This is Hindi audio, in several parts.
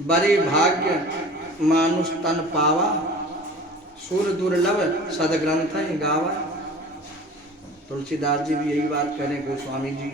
बड़े भाग्य मानुष तन पावा, सुर दुर्लभ सदग्रंथ गावा। तुलसीदास जी भी यही बात कह रहे हैं, गोस्वामी जी,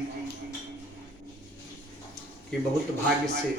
कि बहुत भाग्य से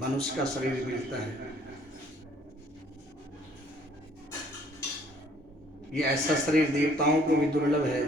मनुष्य का शरीर मिलता है। ये ऐसा शरीर देवताओं को भी दुर्लभ है।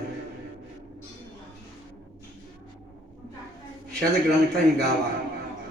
शद ग्रंथ ही गावा,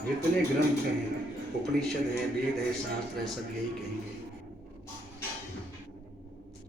जितने ग्रंथ हैं, उपनिषद है, वेद है, शास्त्र है, सब यही कहेंगे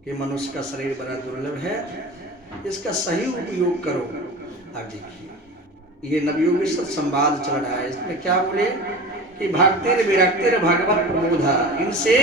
कि मनुष्य का शरीर बड़ा दुर्लभ है, इसका सही उपयोग करो। अब देखिए, ये नबियों के साथ संवाद चल रहा है। इसमें क्या बोले कि भक्तिर विरक्तिर भगवत प्रबोधा, इनसे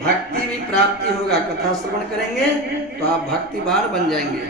भक्ति भी प्राप्ति होगा। कथा श्रवण करेंगे तो आप भक्तिवान बन जाएंगे,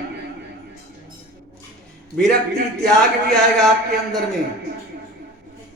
विरक्ति त्याग भी आएगा आपके अंदर में,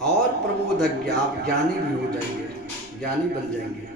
और प्रबोधज्ञ, आप ज्ञानी भी हो जाएंगे, ज्ञानी बन जाएंगे।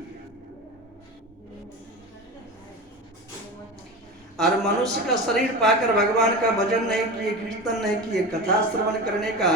और मनुष्य का शरीर पाकर भगवान का भजन नहीं किए, कीर्तन नहीं किए, कथा श्रवण करने का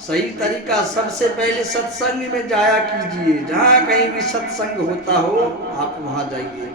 सही तरीका, सबसे पहले सत्संग में जाया कीजिए। जहां कहीं भी सत्संग होता हो आप वहां जाइए।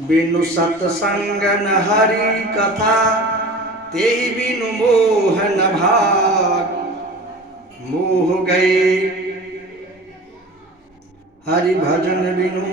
बिनु सत्संग न हरि कथा, तेहि बिनु मोह न भाग। मोह गए हरि भजन बिनु,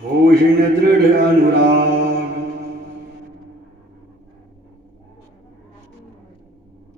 होहि न दृढ़ अनुराग।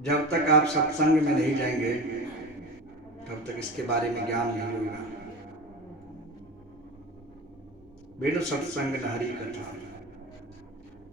जब तक आप सत्संग में नहीं जाएंगे तब तक इसके बारे में ज्ञान नहीं होगा। बिनु सत्संग न हरि कथा,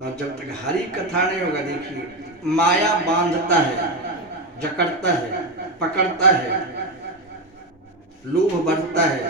और जब तक हरि कथा नहीं होगा, देखिए माया बांधता है, जकड़ता है, पकड़ता है, लोभ बढ़ता है,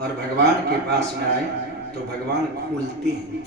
और भगवान के पास में आए तो भगवान खोलते हैं,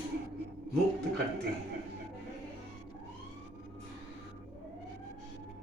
मुक्त करते हैं।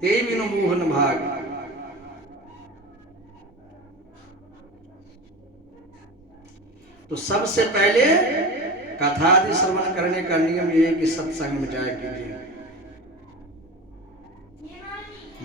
ते बिनु मोह न भाग। तो सबसे पहले कथा आदि श्रवण करने का नियम ये है कि सत्संग में जाए कीजिए।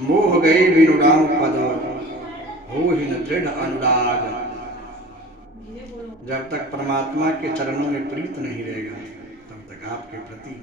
मोह गए बिनु राम पद, होहि न दृढ़ अनुराग। जब तक परमात्मा के चरणों में प्रीत नहीं रहेगा तब तक आपके प्रति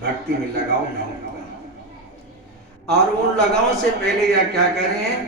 भक्ति में लगाव नहीं होगा। और उन लगाव से पहले या क्या कह रहे हैं,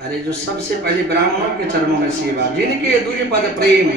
अरे जो सबसे पहले ब्राह्मणों के चरणों में सेवा, जिनके द्विपद प्रेम,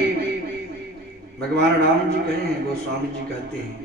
भगवान राम जी कहे हैं, गोस्वामी जी कहते हैं,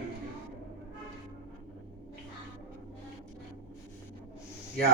या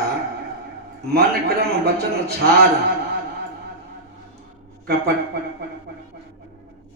मन क्रम वचन छार, कपट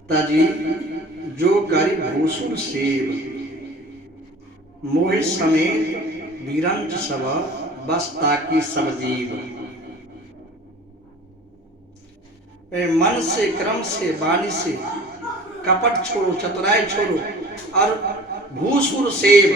तजी जो करी भूसुर सेव। मोहि समेत विरंच सब, बस ताकि सब जीव। मन से, क्रम से, वाणी से कपट छोड़ो, चतुराई छोड़ो, और भूसुर सेव।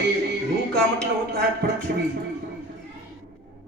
भू का मतलब होता है पृथ्वी,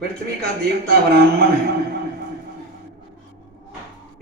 पृथ्वी का देवता ब्राह्मण है,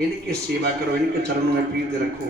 इनकी सेवा करो, इनके चरणों में प्रीति रखो।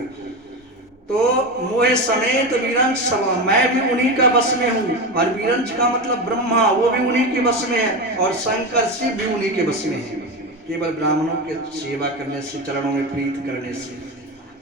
तो मोह समेत विरंच सब, मैं भी उन्हीं का बस में हूँ, और विरंच का मतलब ब्रह्मा, वो भी उन्हीं के बस में है, और शंकर शिव भी उन्हीं के बस में है। केवल ब्राह्मणों के सेवा करने से, चरणों में प्रीत करने से।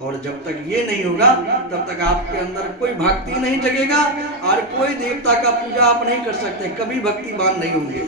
और जब तक ये नहीं होगा तब तक आपके अंदर कोई भक्ति नहीं जगेगा, और कोई देवता का पूजा आप नहीं कर सकते, कभी भक्तिवान नहीं होंगे।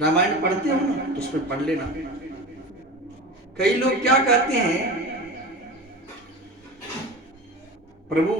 रामायण पढ़ते हो ना, तो उसमें पढ़ लेना। कई लोग क्या कहते हैं, प्रभु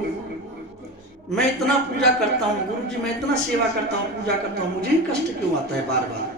मैं इतना पूजा करता हूँ, गुरु जी मैं इतना सेवा करता हूँ, पूजा करता हूँ, मुझे ही कष्ट क्यों आता है बार बार।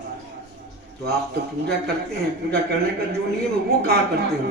तो आप तो पूजा करते हैं, पूजा करने का जो नियम है वो कहाँ करते हो।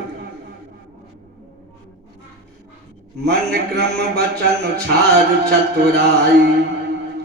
मन क्रम वचन छाज चतुराई,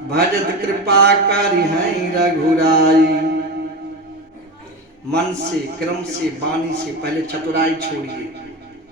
भजत कृपा करि हैं रघुराई। मन से, क्रम से, वाणी से पहले चतुराई छोड़िए।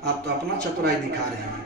आप तो अपना चतुराई दिखा रहे हैं,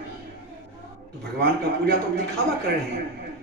तो भगवान का पूजा तो दिखावा कर रहे हैं।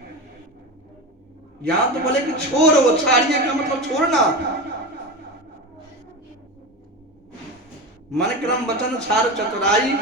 यहां तो बोले कि छोड़ो, छाड़िए का मतलब छोड़ना। मन क्रम वचन छाड़ चतुराई,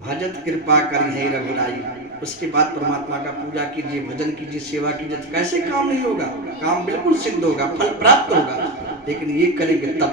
भजत कृपा करि हैं रघुराई। उसके बाद परमात्मा का पूजा कीजिए, भजन कीजिए, सेवा कीजिए, तो कैसे काम नहीं होगा? काम बिल्कुल सिद्ध होगा, फल प्राप्त होगा। लेकिन ये करेंगे तब।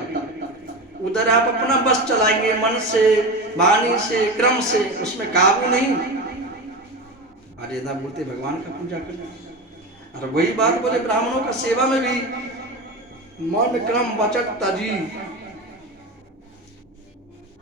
उधर आप अपना बस चलाएंगे मन से, वाणी से, क्रम से, उसमें काबू नहीं। अरे ना बोलते भगवान का पूजा करना। और वही बात बोले ब्राह्मणों का सेवा में भी मन क्रम वचन तजी,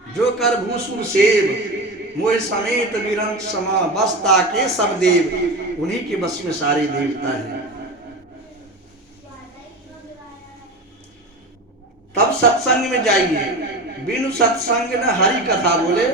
जो कर भूसुर सेव, मोह समेत विरंच समा, बसता के सब देव, उन्हीं के बस में सारे देवता है। तब सत्संग में जाइए, बिनु सत्संग न हरि कथा बोले।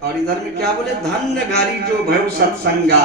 और इधर में क्या बोले? धन्य घरी जो भय सत्संगा।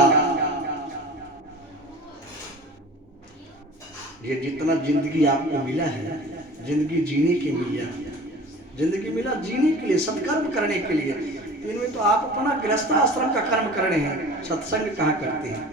ये जितना जिंदगी आपको मिला है, जिंदगी जीने के लिए, जिंदगी मिला जीने के लिए, सत्कर्म करने के लिए। इनमें तो आप अपना गृहस्थ आश्रम का कर्म कर रहे हैं, सत्संग कहाँ करते हैं?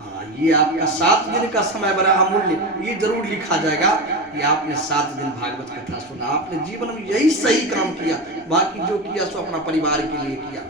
हाँ, ये आपका 7 दिन का समय बड़ा अमूल्य, ये जरूर लिखा जाएगा कि आपने 7 दिन भागवत कथा सुना, आपने जीवन में यही सही काम किया, बाकी जो किया सो अपना परिवार के लिए किया।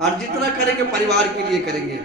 और जितना करेंगे परिवार के लिए करेंगे,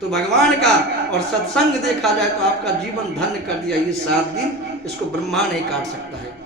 तो भगवान का और सत्संग देखा जाए तो आपका जीवन धन्य कर दिया। ये 7 दिन इसको ब्रह्मा नहीं काट सकता है।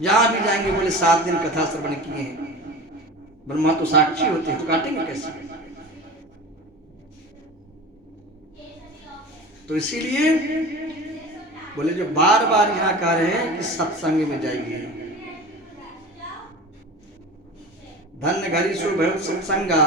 जहां भी जाएंगे बोले 7 दिन कथा श्रवण किए हैं, ब्रह्मा तो साक्षी होते हैं, तो काटेंगे कैसे? तो इसीलिए बोले जो बार बार यहाँ कह रहे हैं कि सत्संग में जाइए। धन्य घरी सो भय सत्संगा,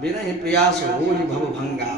बिना ही प्रयास हो ही भव भंगा।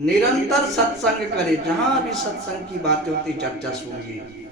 निरंतर सत्संग करे, जहां भी सत्संग की बातें होती चर्चा सुनिए।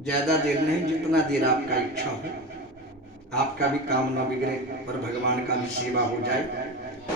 ज्यादा देर नहीं, जितना देर आपका इच्छा हो, आपका भी काम न बिगड़े और भगवान का भी सेवा हो जाए,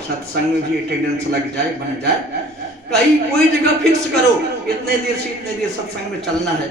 सत्संग में भी अटेंडेंस लग जाए, बन जाए। कहीं कोई जगह फिक्स करो, इतने देर से इतने देर सत्संग में चलना है,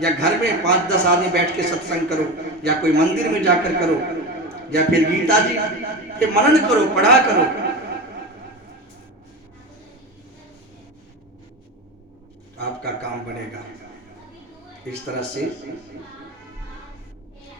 या घर में 5-10 आदमी बैठ के सत्संग करो, या कोई मंदिर में जाकर करो, या फिर गीता जी के मनन करो, पढ़ा करो। आपका काम बनेगा। इस तरह से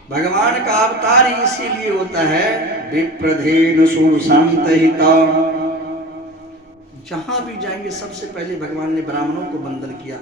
भगवान का अवतार ही इसीलिए होता है, विप्रधेन सुर शांत हिता। जहां भी जाएंगे सबसे पहले भगवान ने ब्राह्मणों को वंदन किया।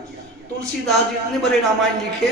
तुलसीदास जी इतने बड़े रामायण लिखे,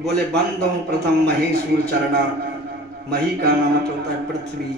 बोले बंदो प्रथम मही सूर चरणा। मही का नाम मतलब होता है पृथ्वी,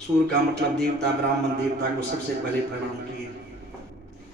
सूर का मतलब देवता, ब्राह्मण देवता को सबसे पहले प्रणाम किए।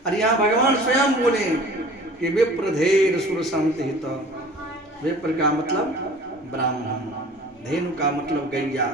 और यहाँ भगवान स्वयं बोले कि विप्रधेन सुर शांत हिता। विप्र का मतलब ब्राह्मण, धेनु का मतलब गैया।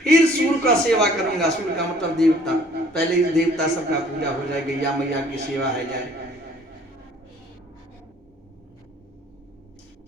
फिर सूर का सेवा करूंगा, सूर का मतलब देवता। पहले ही देवता सबका पूजा हो जाए, गैया मैया की सेवा है जाए।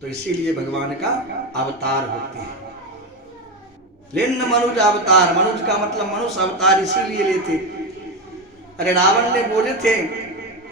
तो इसीलिए भगवान का अवतार होते हैं। लिन्न मनुज अवतार, मनुज का मतलब मनुष्य अवतार इसीलिए लेते। अरे रावण ने बोले थे,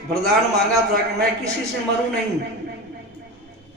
वरदान मांगा था कि मैं किसी से मरूं नहीं,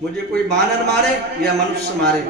मुझे कोई बानर मारे या मनुष्य मारे।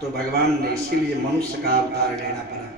तो भगवान ने इसीलिए मनुष्य का अवतार लेना पड़ा।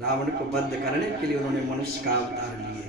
रावण को वध करने के लिए उन्होंने मनुष्य का अवतार लिए।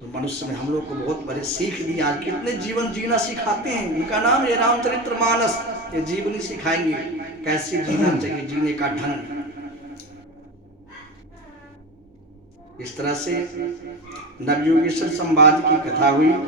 तो मनुष्य ने हम लोग को बहुत बड़े सीख दी। आज कितने जीवन जीना सिखाते हैं, उनका नाम है रामचरितमानस। ये जीवनी सिखाएंगे कैसे जीना चाहिए, जीने का ढंग। इस तरह से नवयुगेश्वर संवाद की कथा हुई।